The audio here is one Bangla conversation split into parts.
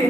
হ্যাপি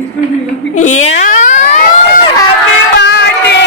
বার্থডে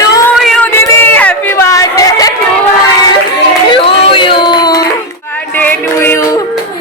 টু ইউ দিদি, happy birthday to you, birthday to you.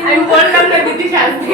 আমি বললাম না দিদি শাস্তি,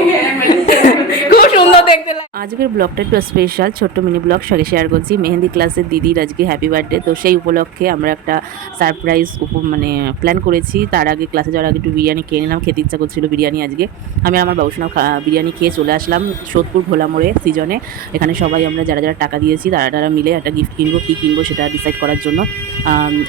খুব সুন্দর দেখতে লাগে। আজকের ব্লগটা একটু স্পেশাল, ছোট্ট মিনি ব্লগ সঙ্গে শেয়ার করছি। মেহেন্দি ক্লাসের দিদির আজকে হ্যাপি বার্থডে, তো সেই উপলক্ষে আমরা একটা সারপ্রাইজ মানে প্ল্যান করেছি। তার আগে ক্লাসে যাওয়ার আগে একটু বিরিয়ানি খেয়ে নিলাম, খেতে ইচ্ছা করছিল বিরিয়ানি। আজকে আমি আমার বাবুসোনা বিরিয়ানি খেয়ে চলে আসলাম সোদপুর ভোলা মোড়ে সিজনে। এখানে সবাই আমরা যারা যারা টাকা দিয়েছি তারা মিলে একটা গিফট কিনবো, কী কিনবো সেটা ডিসাইড করার জন্য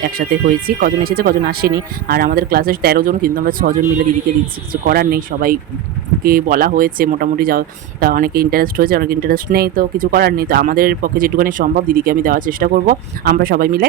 একসাথে হয়েছি। কজন এসেছে কজন আসেনি, আর আমাদের ক্লাসের 13 জন, কিন্তু আমরা 6 জন মিলে দিদিকে দিচ্ছি। কিছু করার নেই, সবাইকে বলা হয়েছে মোটামুটি যাও, তা অনেকে ইন্টারেস্ট হয়েছে, অনেকে ইন্টারেস্ট নেই, তো কিছু করার নেই। তো আমাদের পক্ষে যেটুকুনি সম্ভব দিদিকে আমি দেওয়ার চেষ্টা করব আমরা সবাই মিলে।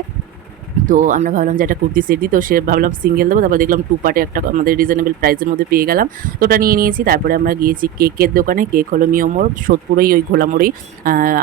তো আমরা ভাবলাম যে একটা কুর্তি সেট দিই, তো সে ভাবলাম সিঙ্গেল দেবো, তারপর দেখলাম 2 পার্টে একটা আমাদের রিজনেবল প্রাইসের মধ্যে পেয়ে গেলাম, তো ওটা নিয়ে নিয়েছি। তারপরে আমরা গিয়েছি কেকের দোকানে। কেক হলো মিয়মোর, সোদপুরেই ওই ঘোলামোড়েই।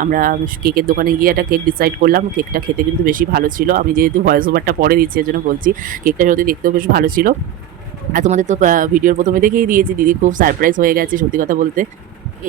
আমরা কেকের দোকানে গিয়ে একটা কেক ডিসাইড করলাম। কেকটা খেতে কিন্তু বেশি ভালো ছিল। আমি যেহেতু ভয়েস ওভারটা পরে দিচ্ছি এর জন্য বলছি, কেকটা সত্যি দেখতেও বেশ ভালো ছিল। আর তোমাদের তো ভিডিওর প্রথমে দেখেই দিয়েছি, দিদি খুব সারপ্রাইজ হয়ে গেছে সত্যি কথা বলতে।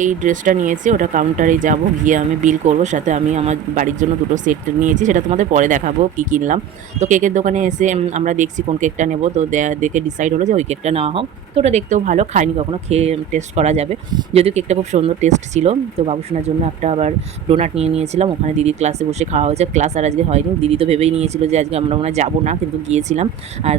এই ড্রেসটা নিয়েছি, ওটা কাউন্টারে যাব, গিয়ে আমি বিল করব। সাথে আমি আমার বাড়ির জন্য 2টো সেট নিয়েছি, সেটা তোমাদের পরে দেখাবো কী কিনলাম। তো কেকের দোকানে এসে আমরা দেখছি কোন কেকটা নেব, তো দেখে ডিসাইড হলো যে ওই কেকটা নেওয়া হোক। তো ওটা দেখতেও ভালো, খাইনি কখনো, খেয়ে টেস্ট করা যাবে। যদিও কেকটা খুব সুন্দর টেস্ট ছিল। তো বাবুসোনার জন্য একটা আবার ডোনাট নিয়ে নিয়েছিলাম, ওখানে দিদির ক্লাসে বসে খাওয়া হয়েছে। ক্লাস আর আজকে হয়নি, দিদি তো ভেবেই নিয়েছিল যে আজকে আমরা মনে যাবো না, কিন্তু গিয়েছিলাম। আর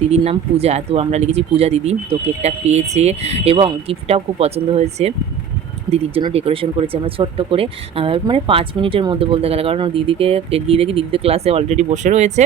দিদির নাম পূজা, তো আমরা লিখেছি পূজা দিদি। তো কেকটা পেয়েছে এবং গিফটটাও খুব পছন্দ হয়েছে। দিদির জন্য ডেকোরেশন করেছি আমরা ছোট্ট করে, মানে 5 মিনিটের মধ্যে বলতে গেলে, কারণ দিদিকে গিয়ে দেখি দিদি তো ক্লাসে অলরেডি বসে রয়েছে।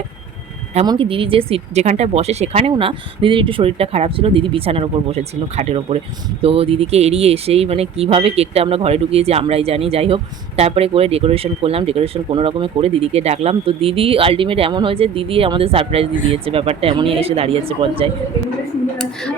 এমনকি দিদি যে সিট যেখানটায় বসে সেখানেও না, দিদির একটু শরীরটা খারাপ ছিল, দিদি বিছানার ওপর বসেছিল, খাটের ওপরে। তো দিদিকে এড়িয়ে এসেই মানে কীভাবে কেকটা আমরা ঘরে ঢুকিয়েছি আমরাই জানি। যাই হোক, তারপরে করে ডেকোরেশন করলাম, ডেকোরেশন কোনো রকমে করে দিদিকে ডাকলাম। তো দিদি আলটিমেট এমন হয়েছে, দিদি আমাদের সারপ্রাইজ দিয়ে দিয়েছে, ব্যাপারটা এমনই এসে দাঁড়িয়েছে পর্যায়ে।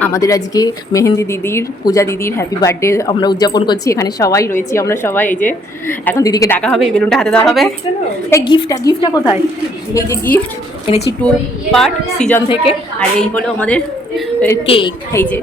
আমাদের আজকে মেহেন্দি দিদির, পূজা দিদির হ্যাপি বার্থডে আমরা উদযাপন করছি। এখানে সবাই রয়েছি আমরা সবাই। এই যে এখন দিদিকে ডাকা হবে, এই বেলুনটা হাতে দেওয়া হবে। এই গিফটটা কোথায়? এই যে গিফট এনেছি 2 পার্ট সিজন থেকে। আর এই হলো আমাদের কেক। এই যে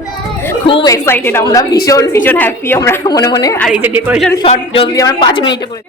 খুব এক্সাইটেড আমরা, ভীষণ ভীষণ হ্যাপি আমরা মনে মনে। আর এই যে ডেকোরেশন শর্ট জলদি আমরা 5 মিনিটে করে,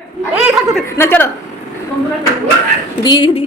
এই থাকো না, চলো দিদি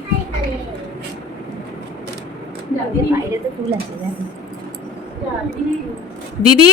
দিদি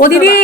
ও দিদি,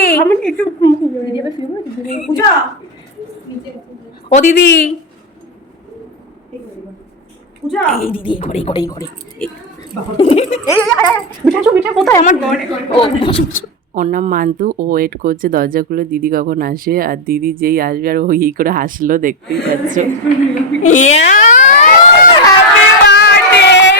ও দিদি, এই দিদি ঘরে কোথায় আমার ওর নাম মান্তু। ও ওয়েট করছে দরজা খুলে দিদি কখন আসে, আর দিদি যেই আসবে আর ও ই করে হাসলো, দেখতেই পাচ্ছ।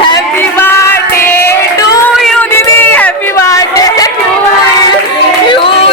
হ্যাপি বার্থডে টু ইউ দিদি, happy birthday to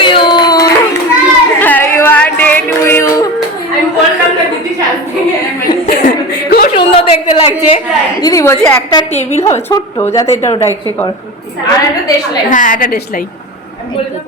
you, happy birthday to you. আমি বললাম না দিদি শাস্তি, খুব সুন্দর দেখতে লাগছে। দিদি বলছে একটা টেবিল হবে ছোট্ট, যাতে এটা ওটা এসে কর, আর একটা দেশলাই। হ্যাঁ, একটা দেশলাই।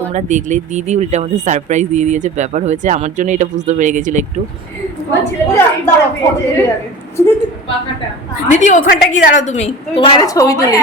তোমরা দেখলে দিদি উল্টে আমাদের সারপ্রাইজ দিয়ে দিয়েছে। ব্যাপার হয়েছে আমার জন্য, এটা বুঝতে পেরে গেছিল একটু। দিদি ওখানটা কি দাঁড়াও, তুমি তোমার একটা ছবি তুলি।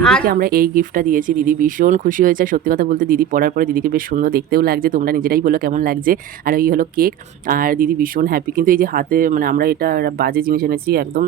দিদিকে আমরা এই গিফটটা দিয়েছি, দিদি ভীষণ খুশি হয়েছে। সত্যি কথা বলতে দিদি পড়ার পরে দিদিকে বেশ সুন্দর দেখতেও লাগছে, তোমরা নিজেরাই বলো কেমন লাগছে। আর এই হলো কেক, আর দিদি ভীষণ হ্যাপি। কিন্তু এই যে হাতে মানে আমরা এটা বাজে জিনিস এনেছি একদম,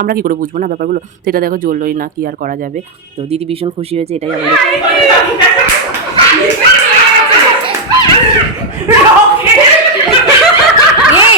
আমরা কি করে বুঝবো না ব্যাপারগুলো, তো এটা দেখো জ্বললোই না, কি আর করা যাবে। তো দিদি ভীষণ খুশি হয়েছে, এটাই আমাদের।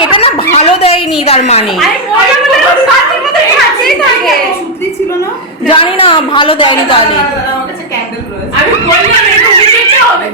এটা না ভালো দেয়নি, তার মানে জানি না ভালো দেয়নি। তাহলে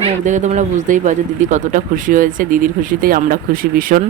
মুখ দেখে তোমরা বুঝতেই পারছো দিদি কতটা খুশি হয়েছে। দিদির খুশিতেই আমরা খুশি ভীষণ।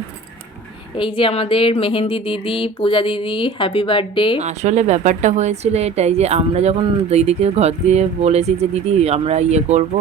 এই যে আমাদের মেহেন্দি দিদি, পূজা দিদি, হ্যাপি বার্থডে। আসলে ব্যাপারটা হয়েছিল এটাই যে আমরা যখন দিদিকে ঘর দিয়ে বলেছি যে দিদি আমরা করব,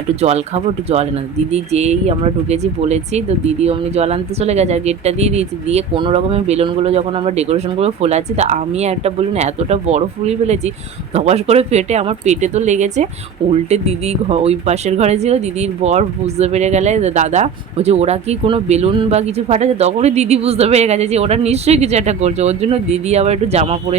একটু জল খাবো, একটু জল এনে, দিদি যেই আমরা ঢুকেছি বলেছি, তো দিদি অমনি জল আনতে চলে গেছে আর গেটটা দিয়ে দিয়েছি। দিয়ে কোনো রকমের বেলুনগুলো যখন আমরা ডেকোরেশনগুলো ফোলাচ্ছি, তা আমি একটা বেলুন এতটা বড় ফুলিয়ে ফেলেছি, ধপাস করে ফেটে আমার পেটে তো লেগেছে। উল্টে দিদি ওই পাশের ঘরে ছিল, দিদির বর বুঝতে পেরে গেলে দাদা বলছে ওরা কি কোনো বেলুন বা কিছু ফাটাচ্ছে, তখনই দিদি বুঝতে পেরে গেছে যে ওরা নিশ্চয়ই কিছু একটা করছে, ওর জন্য দিদি আবার একটু জামা পরে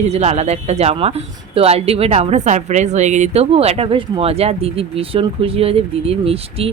এসেছিল, আলাদা একটা জামা। তো আলটিমেট আমরা সারপ্রাইজ হয়ে গেছি। তবু এটা বেশ মজা, দিদি ভীষণ খুশি হয়েছে, দিদির মিষ্টি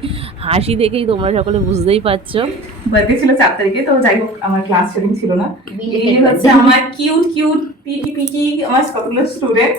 হাসি দেখেই তোমরা সকলে বুঝতেই পারছো। বার্থডে ছিল 4 তারিখে, তো যাই হোক আমার ক্লাস সেদিন ছিল না। এই হচ্ছে আমার কিউট কিউট পিটি পিটি আমার কতগুলো স্টুডেন্ট,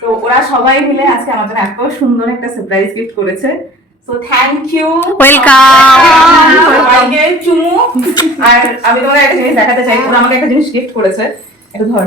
তো ওরা সবাই মিলে আজকে আমার জন্য এত সুন্দর একটা সারপ্রাইজ গিফট করেছে। So thank you, welcome. সবাইকে চুমু। আর আমি তোমাদের একটা জিনিস দেখাতে চাই, ওরা আমাকে একটা জিনিস গিফট করেছে, একটু ধর।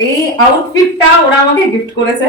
এই আউটফিটটা ওরা আমাকে গিফট করেছে,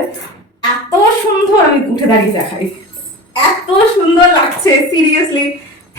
এত সুন্দর, আমি উঠে দাঁড়িয়ে দেখাই, এত সুন্দর লাগছে সিরিয়াসলি।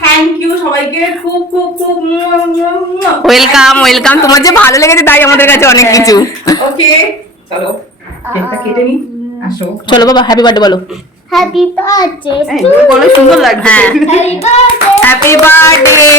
থ্যাংক ইউ সবাইকে, খুব খুব খুব ওয়েলকাম ওয়েলকাম, তোমার যে ভালো লেগেছে তাই আমাদের কাছে অনেক কিছু। ওকে চলো কেকটা কেটে নি, আসো। চলো বাবা হ্যাপি বার্থডে বলো। Happy birthday এই to বলো, সুন্দর লাগছে। হ্যাঁ। Happy birthday.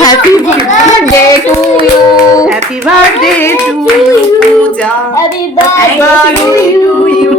Happy birthday to you, happy birthday to you Puja, Happy happy birthday birthday to you.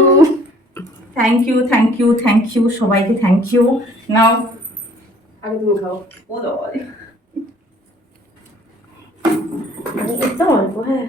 Thank you thank you thank you সবাইকে, থ্যাংক ইউ। নাও আগে তুমি খাও। ও বাবা রে, একদম অল্প। হ্যাঁ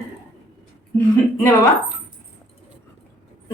নে বাবা,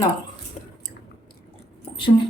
নাও শুনে